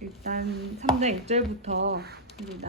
일단 3장 1절부터 이제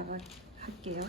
할게요.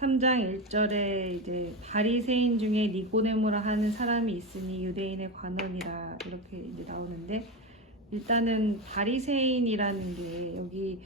3장 1절에 이제 바리새인 중에 니고데모라 하는 사람이 있으니 유대인의 관원이라 이렇게 이제 나오는데, 일단은 바리새인이라는 게 여기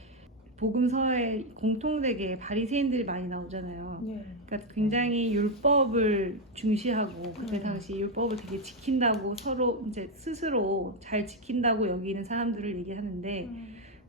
복음서에 공통되게 바리새인들이 많이 나오잖아요. 네. 그러니까 굉장히 율법을 중시하고 그때 당시 율법을 되게 지킨다고 서로 이제 스스로 잘 지킨다고 여기는 사람들을 얘기하는데,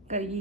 그러니까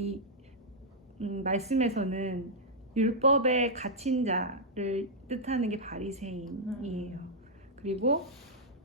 이 말씀에서는 율법에 갇힌 자를 뜻하는 게 바리새인이에요. 그리고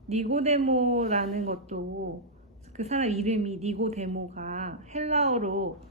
니고데모라는 것도 그 사람 이름이 니고데모가 헬라어로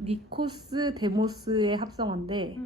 니코스 데모스의 합성어인데,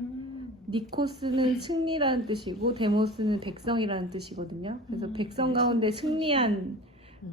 니코스는 승리라는 뜻이고 데모스는 백성이라는 뜻이거든요. 그래서 백성 가운데 승리한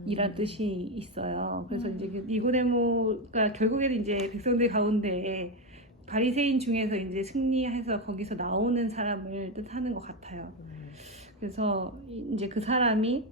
이란 뜻이 있어요. 그래서 이제 그 니고데모가 결국에는 이제 백성들 가운데 바리새인 중에서 이제 승리해서 거기서 나오는 사람을 뜻하는 것 같아요. 그래서 이제 그 사람이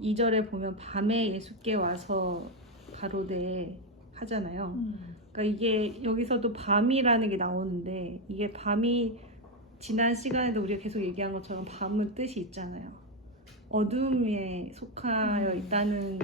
2절에 보면 밤에 예수께 와서 가로되 하잖아요. 그러니까 이게 여기서도 밤이라는 게 나오는데, 이게 밤이 지난 시간에도 우리가 계속 얘기한 것처럼 밤은 뜻이 있잖아요. 어둠에 속하여 있다는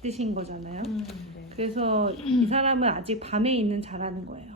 뜻인 거잖아요. 네. 그래서 이 사람은 아직 밤에 있는 자라는 거예요.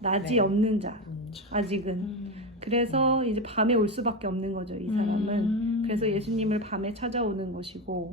낮이 네. 없는 자, 아직은. 그래서 이제 밤에 올 수밖에 없는 거죠, 이 사람은. 그래서 예수님을 밤에 찾아오는 것이고,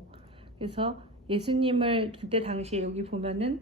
그래서 예수님을 그때 당시에 여기 보면은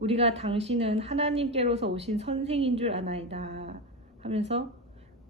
우리가 당신은 하나님께로서 오신 선생인 줄 아나이다 하면서,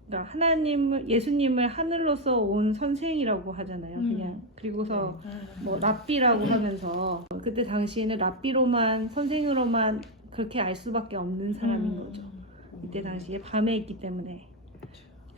그러니까 예수님을 하늘로서 온 선생이라고 하잖아요, 그냥. 그리고서 뭐 랍비라고 하면서, 그때 당시에는 랍비로만, 선생으로만 그렇게 알 수밖에 없는 사람인 거죠. 이때 당시에 밤에 있기 때문에.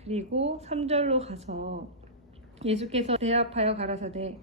그리고 3절로 가서 예수께서 대답하여 가라사대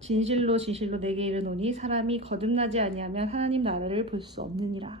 진실로 진실로 내게 이르노니 사람이 거듭나지 아니하면 하나님 나라를 볼 수 없느니라.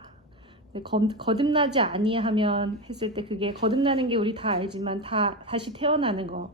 거듭나지 아니하면 했을 때, 그게 거듭나는 게 우리 다 알지만 다시 태어나는 거,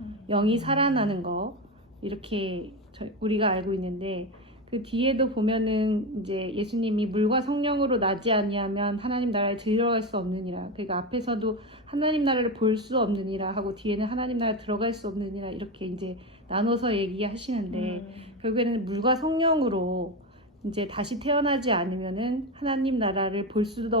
영이 살아나는 거, 이렇게 우리가 알고 있는데, 그 뒤에도 보면은 이제 예수님이 물과 성령으로 나지 아니하면 하나님 나라에 들어갈 수 없느니라. 그러니까 앞에서도 하나님 나라를 볼 수 없느니라 하고 뒤에는 하나님 나라에 들어갈 수 없느니라, 이렇게 이제 나눠서 얘기하시는데, 결국에는 물과 성령으로 이제 다시 태어나지 않으면은 하나님 나라를 볼 수도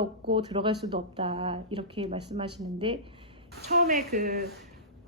없고 들어갈 수도 없다, 이렇게 말씀하시는데, 처음에 그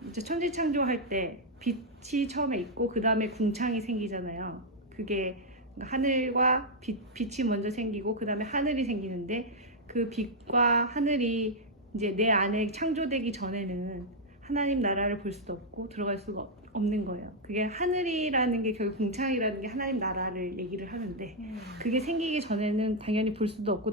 이제 천지 창조할 때 빛이 처음에 있고 그 다음에 궁창이 생기잖아요. 그게 하늘과 빛이 먼저 생기고 그 다음에 하늘이 생기는데, 그 빛과 하늘이 이제 내 안에 창조되기 전에는 하나님 나라를 볼 수도 없고 들어갈 수가 없는 거예요. 그게 하늘이라는 게 결국 궁창이라는 게 하나님 나라를 얘기를 하는데, 그게 생기기 전에는 당연히 볼 수도 없고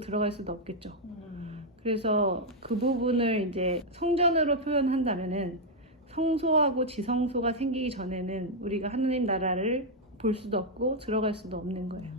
들어갈 수도 없겠죠. 그래서 그 부분을 이제 성전으로 표현한다면은 성소하고 지성소가 생기기 전에는 우리가 하나님 나라를 볼 수도 없고 들어갈 수도 없는 거예요.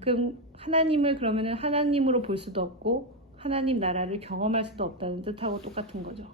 그럼 하나님을 그러면은 하나님으로 볼 수도 없고 하나님 나라를 경험할 수도 없다는 뜻하고 똑같은 거죠.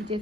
이제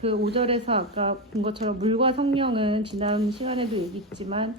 그 5절에서 아까 본 것처럼 물과 성령은 지난 시간에도 얘기했지만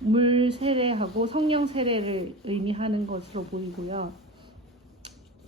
물 세례하고 성령 세례를 의미하는 것으로 보이고요.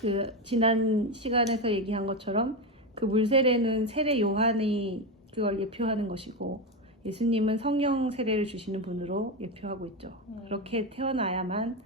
그 지난 시간에서 얘기한 것처럼 그 물 세례는 세례 요한이 그걸 예표하는 것이고, 예수님은 성령 세례를 주시는 분으로 예표하고 있죠. 그렇게 태어나야만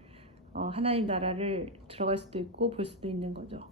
하나님 나라를 들어갈 수도 있고 볼 수도 있는 거죠.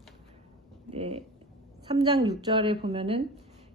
네, 3장 6절에 보면은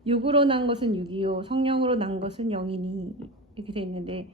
육으로 난 것은 육이요 성령으로 난 것은 영이니, 이렇게 돼 있는데,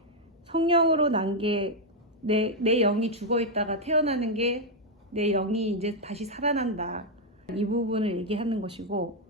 성령으로 난 게 내 영이 죽어 있다가 태어나는 게 내 영이 이제 다시 살아난다, 이 부분을 얘기하는 것이고,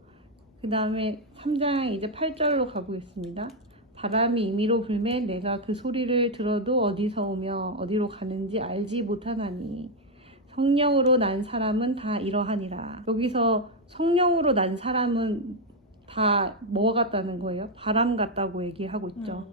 그 다음에 3장 이제 8절로 가보겠습니다. 바람이 임의로 불매 내가 그 소리를 들어도 어디서 오며 어디로 가는지 알지 못하나니 성령으로 난 사람은 다 이러하니라. 여기서 성령으로 난 사람은 다 뭐 같다는 거예요? 바람 같다고 얘기하고 있죠.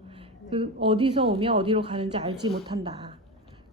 그 어디서 오며 어디로 가는지 알지 못한다.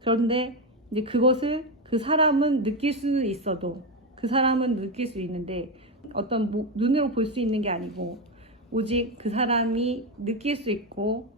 그런데 이제 그것을 그 사람은 느낄 수는 있어도, 그 사람은 느낄 수 있는데 어떤 눈으로 볼 수 있는 게 아니고, 오직 그 사람이 느낄 수 있고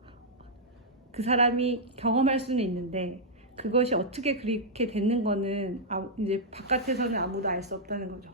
그 사람이 경험할 수는 있는데, 그것이 어떻게 그렇게 됐는 거는 이제 바깥에서는 아무도 알 수 없다는 거죠.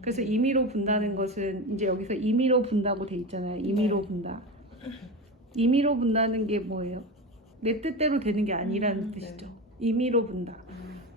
그래서 임의로 분다는 것은 이제 여기서 임의로 분다고 돼 있잖아요. 임의로 분다. 임의로 분다는 게 뭐예요? 내 뜻대로 되는 게 아니라는 뜻이죠. 임의로 분다.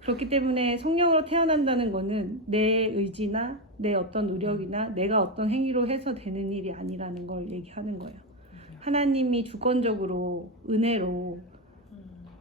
그렇기 때문에 성령으로 태어난다는 거는 내 의지나 내 어떤 노력이나 내가 어떤 행위로 해서 되는 일이 아니라는 걸 얘기하는 거예요. 하나님이 주권적으로 은혜로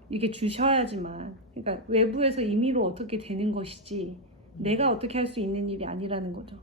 이게 주셔야지만, 그러니까 외부에서 임의로 어떻게 되는 것이지 내가 어떻게 할 수 있는 일이 아니라는 거죠.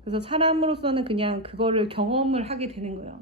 그래서 사람으로서는 그냥 그거를 경험을 하게 되는 거예요.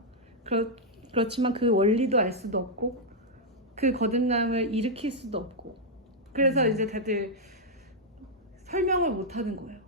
그렇지만 그 원리도 알 수도 없고 그 거듭남을 일으킬 수도 없고, 그래서 이제 다들 설명을 못 하는 거예요.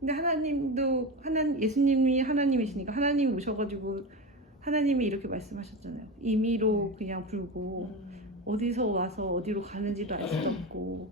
근데 예수님이 하나님이시니까 하나님이 오셔가지고 하나님이 이렇게 말씀하셨잖아요. 임의로 그냥 불고 어디서 와서 어디로 가는지도 알 수도 없고.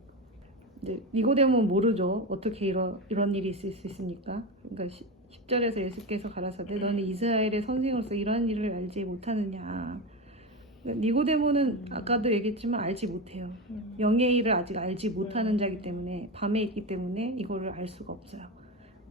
이제 니고데모는 모르죠. 어떻게 이런 일이 있을 수 있습니까? 그러니까 10절에서 예수께서 가라사대 너는 이스라엘의 선생으로서 이러한 일을 알지 못하느냐. 니고데모는 아까도 얘기했지만 알지 못해요. 영의 일을 아직 알지 못하는 자이기 때문에, 밤에 있기 때문에 이거를 알 수가 없어요.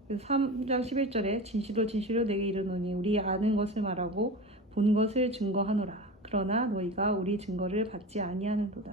그래서 3장 11절에 진실로 진실로 내게 이르노니 우리 아는 것을 말하고 본 것을 증거하노라. 그러나 너희가 우리 증거를 받지 아니하는도다.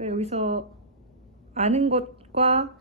여기서 아는 것과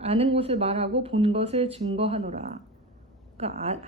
아는 것을 말하고 본 것을 증거하노라. 그러니까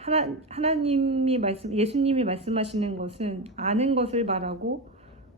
예수님이 말씀하시는 것은 아는 것을 말하고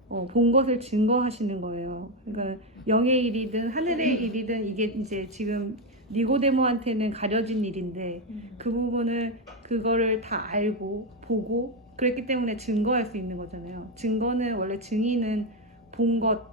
본 것을 증거하시는 거예요. 그러니까 영의 일이든 하늘의 일이든 이게 이제 지금 니고데모한테는 가려진 일인데 그 부분을 그거를 다 알고 보고 그랬기 때문에 증거할 수 있는 거잖아요. 증거는 원래 증인은 본 것,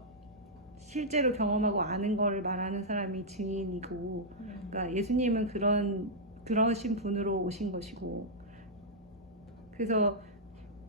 실제로 경험하고 아는 걸 말하는 사람이 증인이고, 그러니까 예수님은 그러신 분으로 오신 것이고, 그래서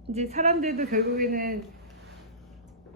이제 사람들도 결국에는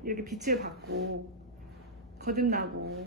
이렇게 빛을 받고 거듭나고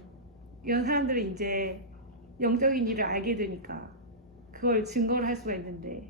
이런 사람들은 이제 영적인 일을 알게 되니까 그걸 증거를 할 수가 있는데,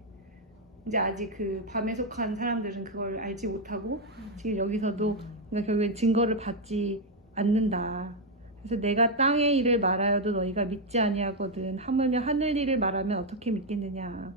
이제 아직 그 밤에 속한 사람들은 그걸 알지 못하고 지금 여기서도 그러니까 결국엔 증거를 받지 않는다. 그래서 내가 땅의 일을 말하여도 너희가 믿지 아니하거든. 하물며 하늘 일을 말하면 어떻게 믿겠느냐.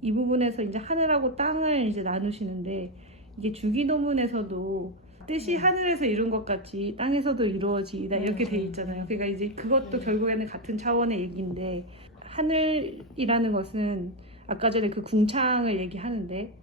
이 부분에서 이제 하늘하고 땅을 이제 나누시는데, 이게 주기도문에서도 뜻이 하늘에서 이룬 것 같이 땅에서도 이루어지다 이렇게 돼 있잖아요. 그러니까 이제 그것도 결국에는 같은 차원의 얘기인데, 하늘이라는 것은 아까 전에 그 궁창을 얘기하는데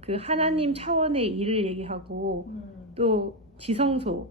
그 하나님 차원의 일을 얘기하고, 또 지성소가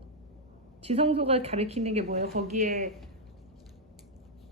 가리키는 게 뭐예요? 거기에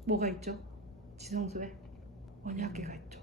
뭐가 있죠? 지성소에 언약궤가 있죠.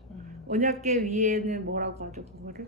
언약궤 위에는 뭐라고 하죠? 그거를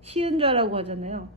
시은좌라고 하잖아요.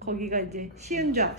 거기가 이제 시은좌,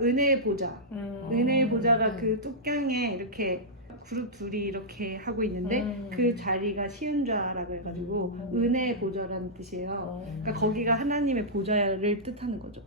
은혜의 보좌. 은혜의 보좌가 그 뚝경에 이렇게 그룹 둘이 이렇게 하고 있는데 그 자리가 시은좌라고 해가지고 은혜의 보좌라는 뜻이에요. 그러니까 거기가 하나님의 보좌를 뜻하는 거죠.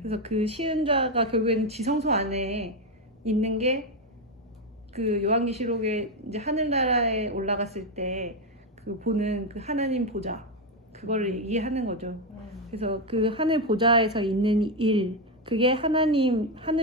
그래서 그 시은좌가 결국에는 지성소 안에 있는 게 그 요한계시록에 이제 하늘나라에 올라갔을 때 그 보는 그 하나님 보좌, 그거를 얘기하는 거죠. 그래서 그 하늘 보좌에서 있는 일, 그게 하늘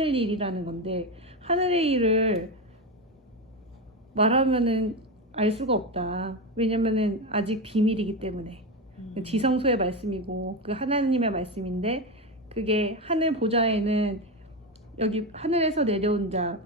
일이라는 건데, 하늘의 일을 말하면은 알 수가 없다. 왜냐면은 아직 비밀이기 때문에. 지성소의 말씀이고 그 하나님의 말씀인데, 그게 하늘 보좌에는 여기 하늘에서 내려온 자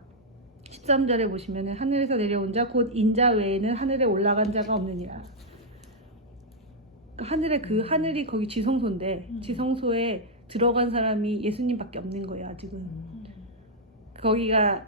13절에 보시면은 하늘에서 내려온 자 곧 인자 외에는 하늘에 올라간 자가 없느니라. 그러니까 하늘이 거기 지성소인데 지성소에 들어간 사람이 예수님밖에 없는 거예요. 아직은. 거기가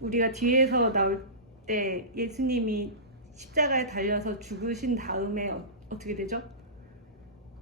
우리가 뒤에서 나올 때 예수님이 십자가에 달려서 죽으신 다음에 어떻게 되죠?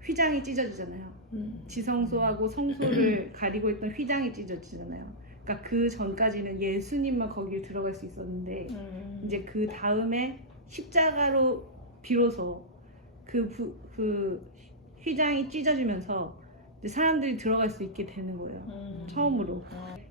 휘장이 찢어지잖아요. 지성소하고 성소를 가리고 있던 휘장이 찢어지잖아요. 그러니까 그 전까지는 예수님만 거기에 들어갈 수 있었는데 이제 그 다음에 십자가로 비로소 그 휘장이 찢어지면서 이제 사람들이 들어갈 수 있게 되는 거예요. 처음으로.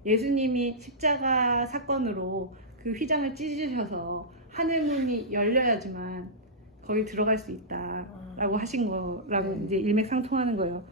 예수님이 십자가 사건으로 그 휘장을 찢으셔서 하늘문이 열려야지만 거기 들어갈 수 있다라고 하신 거라고 이제 일맥상통하는 거예요.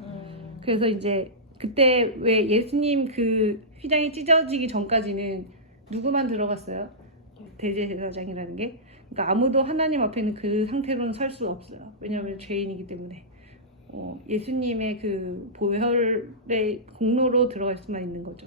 그래서 이제 그때 왜 예수님 그 휘장이 찢어지기 전까지는 누구만 들어갔어요? 대제사장이라는 게. 그러니까 아무도 하나님 앞에는 그 상태로는 설 수 없어요. 왜냐하면 죄인이기 때문에. 예수님의 그 보혈의 공로로 들어갈 수만 있는 거죠.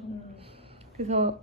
그래서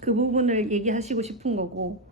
그 부분을 얘기하시고 싶은 거고,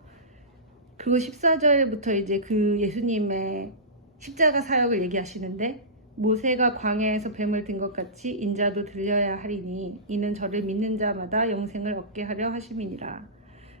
그리고 14절부터 이제 그 예수님의 십자가 사역을 얘기하시는데, 모세가 광야에서 뱀을 든 것 같이 인자도 들려야 하리니 이는 저를 믿는 자마다 영생을 얻게 하려 하심이니라.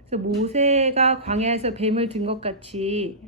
그래서 모세가 광야에서 뱀을 든 것 같이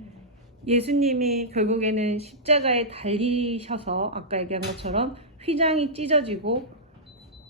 예수님이 결국에는 십자가에 달리셔서 아까 얘기한 것처럼 휘장이 찢어지고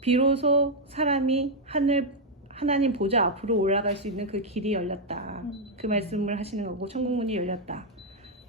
비로소 사람이 하나님 보좌 앞으로 올라갈 수 있는 그 길이 열렸다. 그 말씀을 하시는 거고, 천국문이 열렸다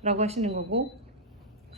라고 하시는 거고,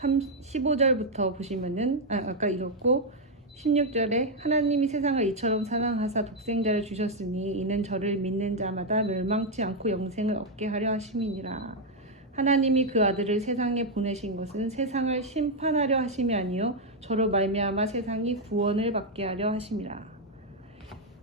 15절부터 보시면은 아까 읽었고 16절에 하나님이 세상을 이처럼 사랑하사 독생자를 주셨으니 이는 저를 믿는 자마다 멸망치 않고 영생을 얻게 하려 하심이니라. 하나님이 그 아들을 세상에 보내신 것은 세상을 심판하려 하심이 아니요 저로 말미암아 세상이 구원을 받게 하려 하심이라.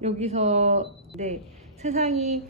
여기서 세상이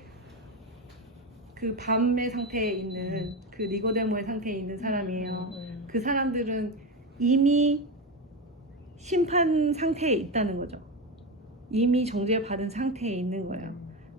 그 밤의 상태에 있는 그 니고데모의 상태에 있는 사람이에요. 그 사람들은 이미 심판 상태에 있다는 거죠. 이미 정죄받은 상태에 있는 거예요.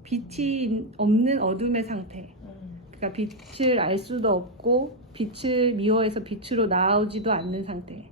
빛이 없는 어둠의 상태. 그러니까 빛을 알 수도 없고 빛을 미워해서 빛으로 나오지도 않는 상태.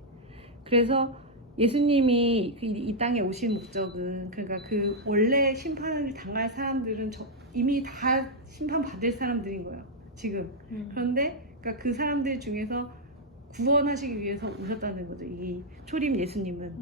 그래서 예수님이 이 땅에 오신 목적은, 그러니까 그 원래 심판을 당할 사람들은 이미 다 심판받을 사람들인 거예요. 지금. 그런데 그러니까 그 사람들 중에서 구원하시기 위해서 오셨다는 거죠. 이 초림 예수님은.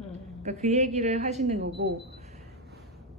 그러니까 그 얘기를 하시는 거고.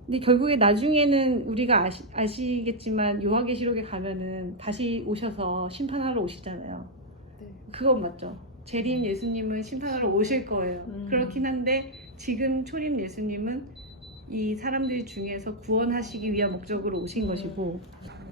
근데 결국에 나중에는 우리가 아시겠지만 요한계시록에 가면은 다시 오셔서 심판하러 오시잖아요. 네. 그건 맞죠. 재림 예수님은 심판하러 오실 거예요. 그렇긴 한데 지금 초림 예수님은 이 사람들 중에서 구원하시기 위한 목적으로 오신 것이고,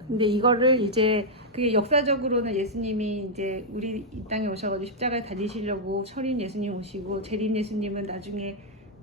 근데 이거를 이제 그게 역사적으로는 예수님이 이제 우리 이 땅에 오셔가지고 십자가에 달리시려고 초림 예수님 오시고 재림 예수님은 나중에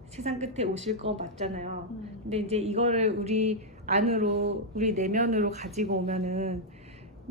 세상 끝에 오실 거 맞잖아요. 근데 이제 이거를 우리 안으로, 우리 내면으로 가지고 오면은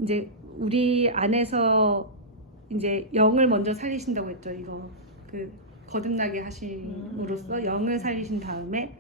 이제 우리 안에서 이제 영을 먼저 살리신다고 했죠. 이거 그 거듭나게 하심으로써 영을 살리신 다음에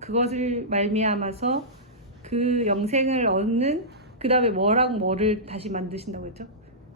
그것을 말미암아서 그 영생을 얻는, 그 다음에 뭐를 다시 만드신다고 했죠.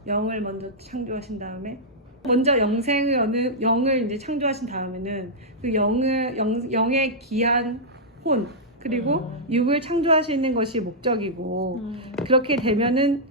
영을 먼저 창조하신 다음에 먼저 영생을 얻는 영을 이제 창조하신 다음에는 그 영의 귀한 혼 그리고 육을 창조하시는 것이 목적이고, 그렇게 되면은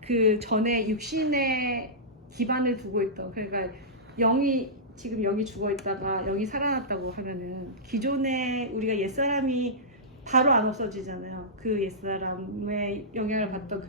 그 전에 육신의 기반을 두고 있던, 그러니까 영이 지금 여기 죽어 있다가 여기 살아났다고 하면은 기존에 우리가 옛사람이 바로 안 없어지잖아요. 그 옛사람의 영향을 받던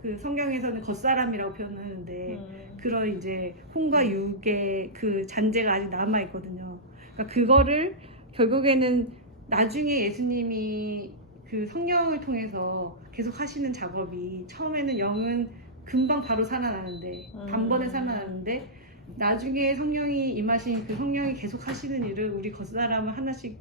그 성경에서는 겉사람이라고 표현하는데 그런 이제 혼과 육의 그 잔재가 아직 남아 있거든요. 그러니까 그거를 결국에는 나중에 예수님이 그 성령을 통해서 계속 하시는 작업이, 처음에는 영은 금방 바로 살아나는데 단번에 살아나는데 나중에 성령이 임하신 그 성령이 계속 하시는 일을 우리 겉사람을 하나씩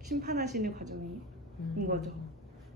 심판하시는 과정인 거죠.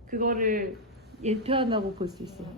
그거를 예표한다고 볼 수 있어요.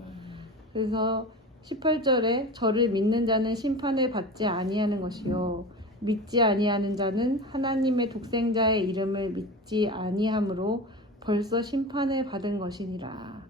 그래서 18절에 저를 믿는 자는 심판을 받지 아니하는 것이요 믿지 아니하는 자는 하나님의 독생자의 이름을 믿지 아니함으로 벌써 심판을 받은 것이니라.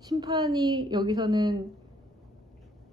심판이 여기서는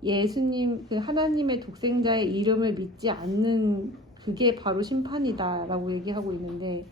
예수님, 그 하나님의 독생자의 이름을 믿지 않는 그게 바로 심판이다라고 얘기하고 있는데,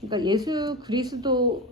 그러니까 예수 그리스도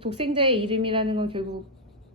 독생자의 이름이라는 건 결국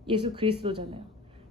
예수 그리스도잖아요.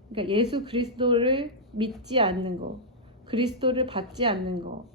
그러니까 예수 그리스도를 믿지 않는 거, 그리스도를 받지 않는 거,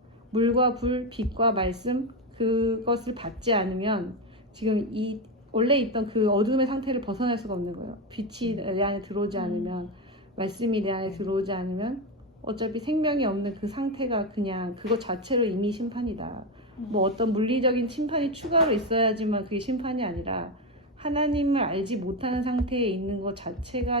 물과 불, 빛과 말씀, 그것을 받지 않으면 지금 이 원래 있던 그 어둠의 상태를 벗어날 수가 없는 거예요. 빛이 내 안에 들어오지 않으면, 말씀이 내 안에 들어오지 않으면 어차피 생명이 없는 그 상태가 그냥 그것 자체로 이미 심판이다. 뭐 어떤 물리적인 심판이 추가로 있어야지만 그게 심판이 아니라 하나님을 알지 못하는 상태에 있는 것 자체가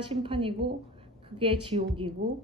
심판이고 그게 지옥이고,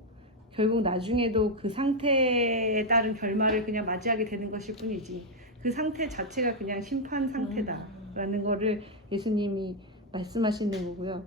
결국 나중에도 그 상태에 따른 결말을 그냥 맞이하게 되는 것일 뿐이지 그 상태 자체가 그냥 심판 상태다라는 거를 예수님이 말씀하시는 거고요.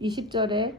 20절에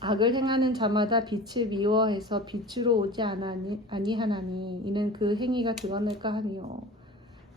악을 행하는 자마다 빛을 미워해서 빛으로 오지 아니하나니 이는 그 행위가 드러날까 하니요.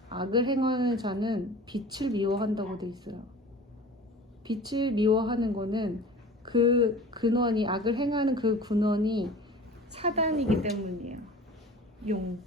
악을 행하는 자는 빛을 미워한다고 돼 있어요. 빛을 미워하는 거는 그 근원이 악을 행하는 그 근원이 사단이기 때문이에요. 용.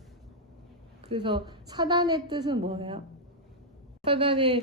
그래서 사단의 뜻은 뭐예요? 사단의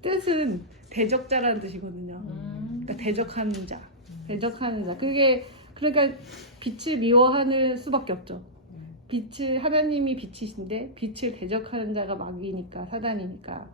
뜻은 대적자라는 뜻이거든요. 그러니까 대적하는 자. 대적하는 자. 그게 그러니까 빛을 미워하는 수밖에 없죠. 빛을 하나님이 빛이신데 빛을 대적하는 자가 마귀니까 사단이니까.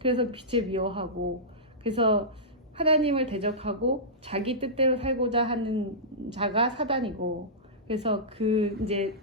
그래서 빛을 미워하고 그래서 하나님을 대적하고 자기 뜻대로 살고자 하는 자가 사단이고 그래서 그 이제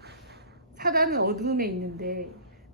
사단은 어둠에 있는데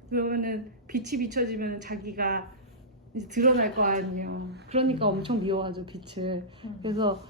그러면은 빛이 비춰지면 자기가 이제 드러날 거 아니에요. 그러니까 엄청 미워하죠 빛을. 그래서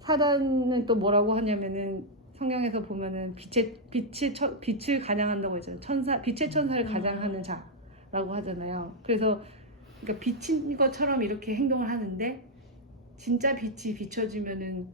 사단은 또 뭐라고 하냐면은 성경에서 보면은 빛을 가장한다고 했잖아요. 빛의 천사를 가장하는 자라고 하잖아요. 그래서 그러니까 빛인 것처럼 이렇게 행동을 하는데 진짜 빛이 비춰지면은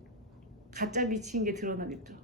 가짜 빛인 게 드러나겠죠.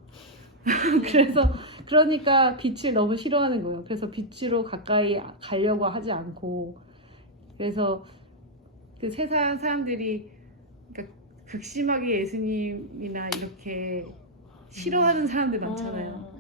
그래서 그러니까 빛을 너무 싫어하는 거예요. 그래서 빛으로 가까이 가려고 하지 않고 그래서 그 세상 사람들이 그러니까 극심하게 예수님이나 이렇게 싫어하는 사람들 많잖아요.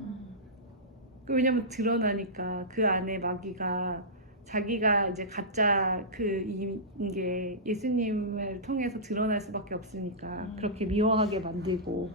왜냐면 드러나니까 그 안에 마귀가 자기가 이제 가짜 그인 게 예수님을 통해서 드러날 수밖에 없으니까 그렇게 미워하게 만들고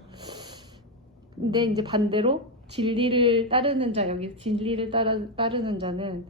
근데 이제 반대로 진리를 따르는 자 여기 진리를 따르는 자는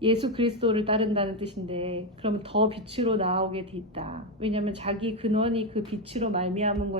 예수 그리스도를 따른다는 뜻인데 그러면 더 빛으로 나오게 돼 있다. 왜냐하면 자기 근원이 그 빛으로 말미암은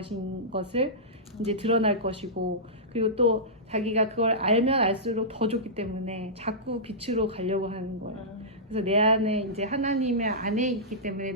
것을 이제 드러날 것이고 그리고 또 자기가 그걸 알면 알수록 더 좋기 때문에 자꾸 빛으로 가려고 하는 거예요. 그래서 내 안에 이제 하나님의 안에 있기 때문에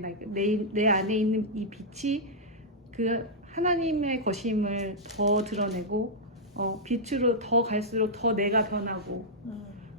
내 안에 있는 이 빛이 그 하나님의 것임을 더 드러내고 빛으로 더 갈수록 더 내가 변하고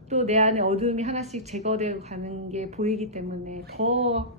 또 내 안에 어둠이 하나씩 제거되어 가는 게 보이기 때문에 더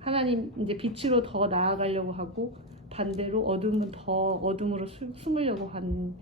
하나님 이제 빛으로 더 나아가려고 하고 반대로 어둠은 더 어둠으로 숨으려고 하는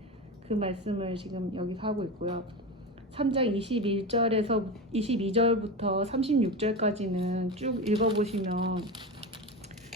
그 말씀을 지금 여기서 하고 있고요. 3장 21절에서 22절부터 36절까지는 쭉 읽어보시면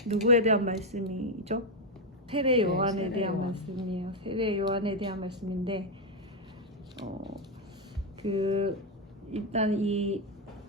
누구에 대한 말씀이죠? 세례 요한에 대한 말씀이에요. 세례 요한에 대한 말씀인데 일단 이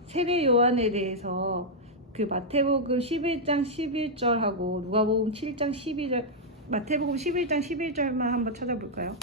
세례 요한에 대해서 그 마태복음 11장 11절하고 누가복음 7장 12절 마태복음 11장 11절만 한번 찾아볼까요?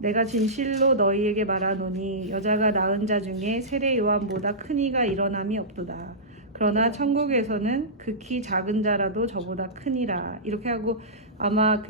내가 진실로 너희에게 말하노니 여자가 낳은 자 중에 세례 요한보다 큰 이가 일어남이 없도다. 그러나 천국에서는 극히 작은 자라도 저보다 크니라. 이렇게 하고 아마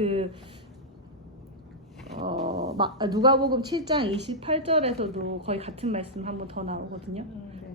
누가복음 7장 28절에서도 거의 같은 말씀 한 번 더 나오거든요.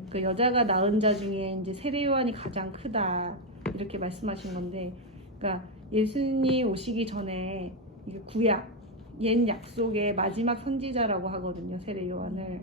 그 여자가 낳은 자 중에 이제 세례 요한이 가장 크다 이렇게 말씀하신 건데, 그러니까 예수님 오시기 전에 이게 구약 옛 약속의 마지막 선지자라고 하거든요, 세례 요한을.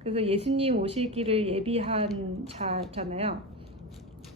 그래서 예수님 오실 길을 예비한 자잖아요.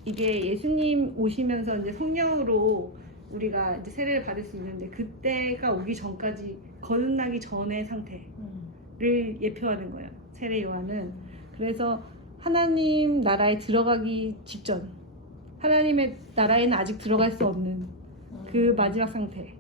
이게 예수님 오시면서 이제 성령으로 우리가 이제 세례를 받을 수 있는데 그때가 오기 전까지 거듭나기 전의 상태를 예표하는 거예요, 세례 요한은. 그래서 하나님 나라에 들어가기 직전, 하나님의 나라에는 아직 들어갈 수 없는 그 마지막 상태.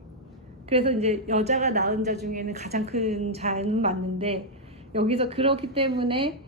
그래서 이제 여자가 낳은 자 중에는 가장 큰 자는 맞는데 여기서 그렇기 때문에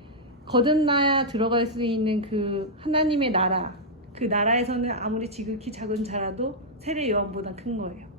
거듭나야 들어갈 수 있는 그 하나님의 나라, 그 나라에서는 아무리 지극히 작은 자라도 세례 요한보다 큰 거예요.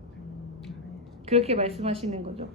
그렇게 말씀하시는 거죠.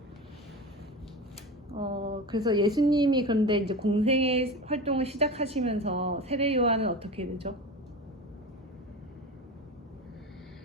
그래서 예수님이 그런데 이제 공생의 활동을 시작하시면서 세례 요한은 어떻게 되죠?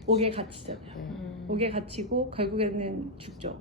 옥에 갇히잖아요. 옥에 갇히고 결국에는 죽죠.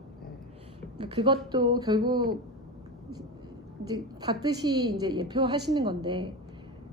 그것도 결국 이제 다 뜻이 이제 예표하시는 건데,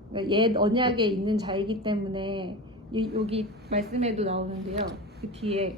그러니까 옛 언약에 있는 자이기 때문에 여기 말씀에도 나오는데요. 그 뒤에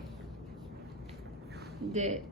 이제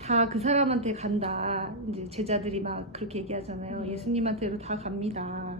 다 그 사람한테 간다. 이제 제자들이 막 그렇게 얘기하잖아요. 예수님한테로 다 갑니다.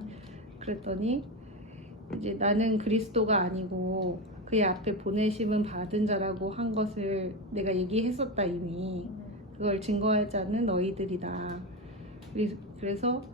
그랬더니 이제 나는 그리스도가 아니고 그의 앞에 보내심은 받은 자라고 한 것을 내가 얘기했었다 이미. 그걸 증거할 자는 너희들이다. 그래서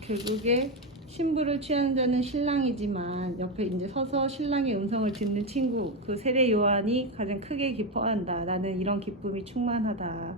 결국에 신부를 취하는 자는 신랑이지만 옆에 이제 서서 신랑의 음성을 듣는 친구, 그 세례 요한이 가장 크게 기뻐한다. 나는 이런 기쁨이 충만하다.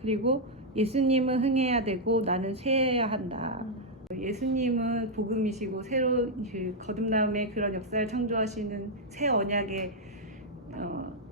그리고 예수님은 흥해야 되고 나는 쇠해야 한다. 예수님은 복음이시고 새로 그 거듭남의 그런 역사를 창조하시는 새 언약의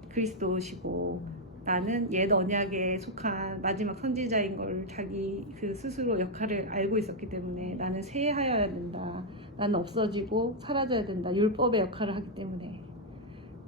그리스도시고 나는 옛 언약에 속한 마지막 선지자인 걸 자기 그 스스로 역할을 알고 있었기 때문에 나는 쇠하여야 된다. 나는 없어지고 사라져야 된다. 율법의 역할을 하기 때문에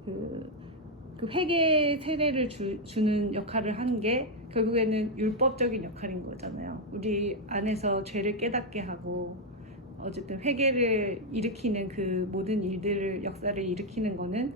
그 회개 세례를 주는 역할을 한 게 결국에는 율법적인 역할인 거잖아요. 우리 안에서 죄를 깨닫게 하고 어쨌든 회개를 일으키는 그 모든 일들을 역사를 일으키는 거는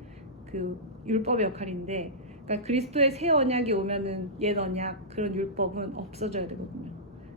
그 율법의 역할인데, 그러니까 그리스도의 새 언약이 오면은 옛 언약 그런 율법은 없어져야 되거든요.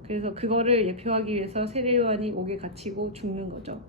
그래서 그거를 예표하기 위해서 세례 요한이 옥에 갇히고 죽는 거죠.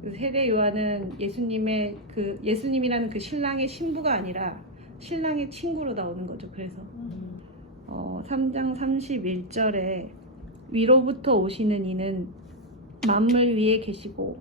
그래서 세례 요한은 예수님의 그 예수님이라는 그 신랑의 신부가 아니라 신랑의 친구로 나오는 거죠. 그래서 3장 31절에 위로부터 오시는 이는 만물 위에 계시고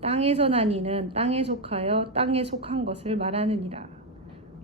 땅에서 난 이는 땅에 속하여 땅에 속한 것을 말하느니라.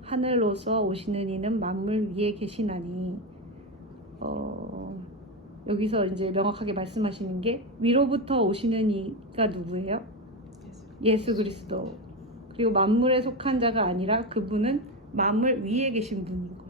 하늘로서 오시는 이는 만물 위에 계시나니. 여기서 이제 명확하게 말씀하시는 게 위로부터 오시는 이가 누구예요? 예수 그리스도. 그리고 만물에 속한 자가 아니라 그분은 만물 위에 계신 분인 거예요.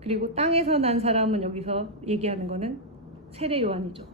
그리고 땅에서 난 사람은 여기서 얘기하는 거는 세례 요한이죠.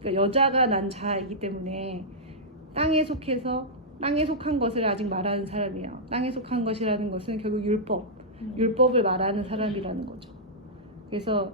그러니까 여자가 난 자이기 때문에 땅에 속해서 땅에 속한 것을 아직 말하는 사람이에요. 땅에 속한 것이라는 것은 결국 율법을 말하는 사람이라는 거죠. 그래서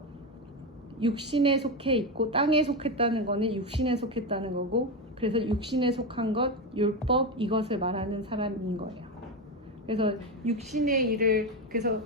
육신에 속해 있고 땅에 속했다는 거는 육신에 속했다는 거고, 그래서 육신에 속한 것, 율법 이것을 말하는 사람인 거예요. 그래서 육신의 일을, 그래서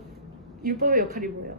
율법의 역할이 뭐예요?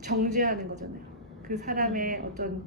정죄하는 거잖아요. 그 사람의 어떤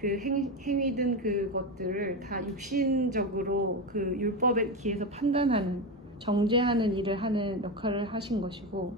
그 행위든 그것들을 다 육신적으로 그 율법에 기해서 판단하는, 정죄하는 일을 하는 역할을 하신 것이고,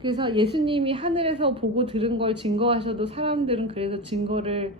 그래서 예수님이 하늘에서 보고 들은 걸 증거하셔도 사람들은 그래서 증거를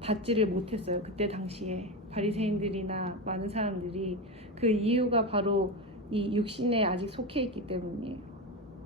받지를 못했어요. 그때 당시에 바리새인들이나 많은 사람들이. 그 이유가 바로 이 육신에 아직 속해 있기 때문에.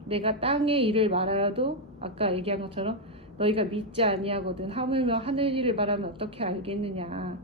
내가 땅의 일을 말하여도 아까 얘기한 것처럼 너희가 믿지 아니하거든 하물며 하늘 일을 말하면 어떻게 알겠느냐,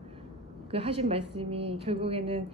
그 하신 말씀이 결국에는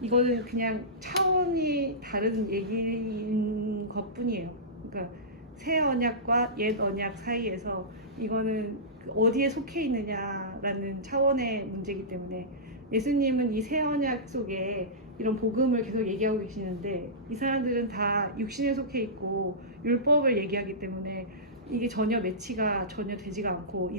이거는 그냥 차원이 다른 얘기인 것뿐이에요. 그러니까 새 언약과 옛 언약 사이에서 이거는 어디에 속해 있느냐라는 차원의 문제이기 때문에 예수님은 이 새 언약 속에 이런 복음을 계속 얘기하고 계시는데 이 사람들은 다 육신에 속해 있고 율법을 얘기하기 때문에 이게 전혀 매치가 전혀 되지가 않고 이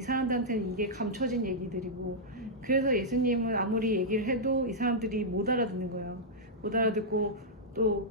사람들한테는 이게 감춰진 얘기들이고, 그래서 예수님은 아무리 얘기를 해도 이 사람들이 못 알아듣는 거예요. 못 알아듣고 또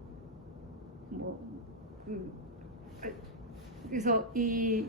그래서 이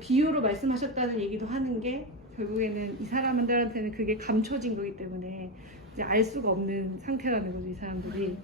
비유로 말씀하셨다는 얘기도 하는 게 결국에는 이 사람들한테는 그게 감춰진 거기 때문에 이제 알 수가 없는 상태라는 거죠, 이 사람들이.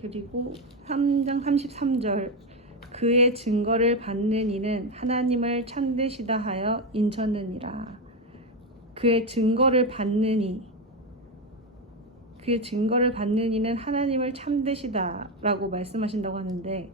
그리고 3장 33절 그의 증거를 받는 이는 하나님을 참되시다 하여 인쳤느니라. 그의 증거를 받는 이는 하나님을 참되시다라고 말씀하신다고 하는데,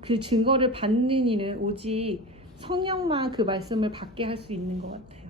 그 증거를 받는 이는 오직 성령만 그 말씀을 받게 할 수 있는 것 같아요.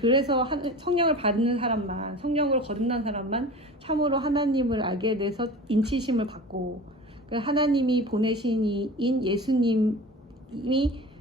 그래서 성령을 받는 사람만, 성령으로 거듭난 사람만 참으로 하나님을 알게 돼서 인치심을 받고, 하나님이 보내신 이인 예수님이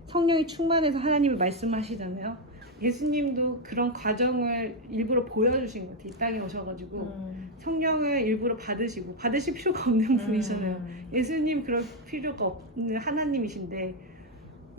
성령이 충만해서 하나님을 말씀하시잖아요. 예수님도 그런 과정을 일부러 보여주신 것 같아요. 이 땅에 오셔가지고 성령을 일부러 받으실 필요가 없는 분이잖아요. 예수님 그럴 필요가 없는 하나님이신데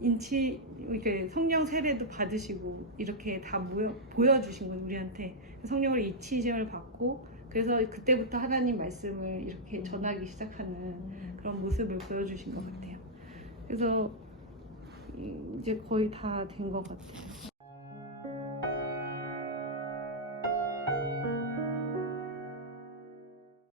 인치 이렇게 성령 세례도 받으시고 이렇게 다 보여주신 거예요 우리한테. 성령을 인치심을 받고 그래서 그때부터 하나님 말씀을 이렇게 전하기 시작하는 그런 모습을 보여주신 것 같아요. 그래서 이제 거의 다 된 것 같아요.